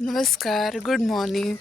नमस्कार, good morning.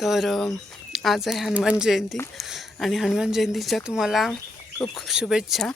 तर आज आहे हनुमान जयंती आणि हनुमान जयंतीच्या तुम्हाला खूप खूप शुभेच्छा.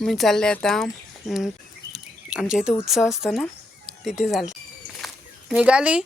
मी चालले आता आमच्या इथं उत्सव असतो ना, तिथे चालले. निघाली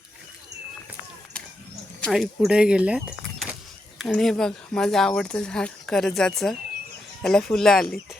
आई पुढे गेल्यात आणि हे बघ माझं आवडतं झाड कर्जाचं, त्याला फुलं आलीत.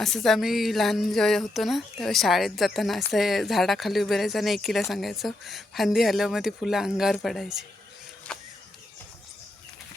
असंच आम्ही लहान जेव्हा होतो ना तेव्हा शाळेत जाताना असं झाडाखाली उभे राहायचं आणि एकीला सांगायचं फांदी हलवमध्ये फुलं अंगावर पडायची.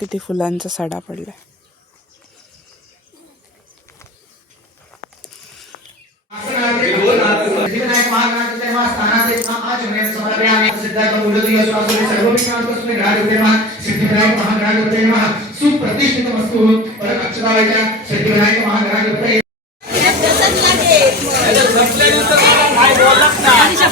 किती फुलांचा सडा पडला.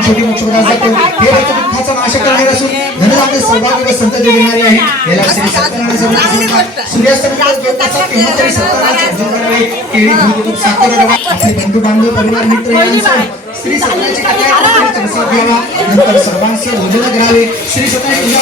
छोटी दुःखाचा नाश करणारे असून धनधान्य सौभाग्य व संतती देणारे आहे. याला श्री सत्यनारायण सूर्यास्ताचा किंमतरी सत्यनारायण जोडणारे केळी दूध साखर रवा आपले बंधू बांधव परिवार मित्र यांसह श्री सत्यनारायणची कथा प्रसाद घ्यावा. नंतर सर्वांचे भोजन करावे. श्री सत्यनारायण पूजा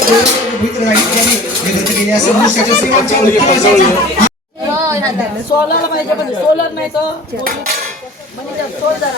पवित्र राहील हे दत्त केले असे मनुष्याच्या सेवाच्या उत्तम सोलर पाहिजे पण सोलर नाही तो म्हणजे सोलर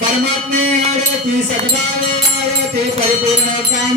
परमात्मे आरती सद्भावे आरती परिपूर्ण काम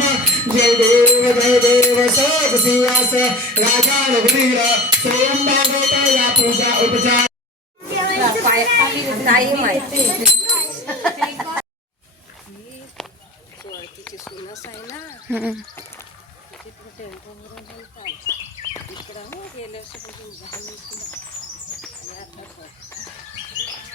जय देव सब सिंहास राजा रघुवीर स्वयं भागवत या पूजा उपचार नाही माहिती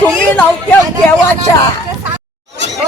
तुम्ही नव्हत्या देवाच्या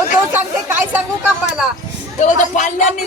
तो सांगते काय सांगू का मला पालण्यांनी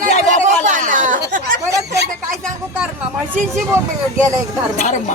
परत काय सांगू कर्मा म्हशींची गेला एक धर्म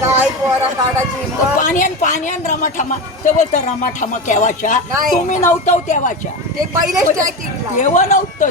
काय पोरा काढायची पाण्यान रमाठामा ते बोलतं रमाठामा केव्हाच्या तुम्ही नव्हतं तेव्हाच्या ते पहिले स्टार्टिंगला तेव्हा नव्हतं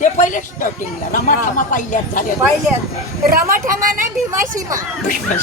ते पहिले स्टार्टिंगला रमाठामा पहिल्यात झाले पहिल्यात रमाठामा नाही भीमाशिमा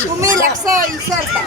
तुम्ही लक्ष विसरता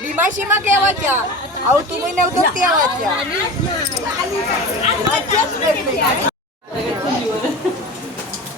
भीमाशिमा केव्हाच्या अहो तुम्ही नव्हतं तेव्हाच्या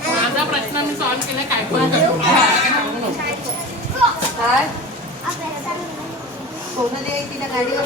माझा प्रश्न मी सॉल्व्ह केला. काय कोणाला तिला गाडीवर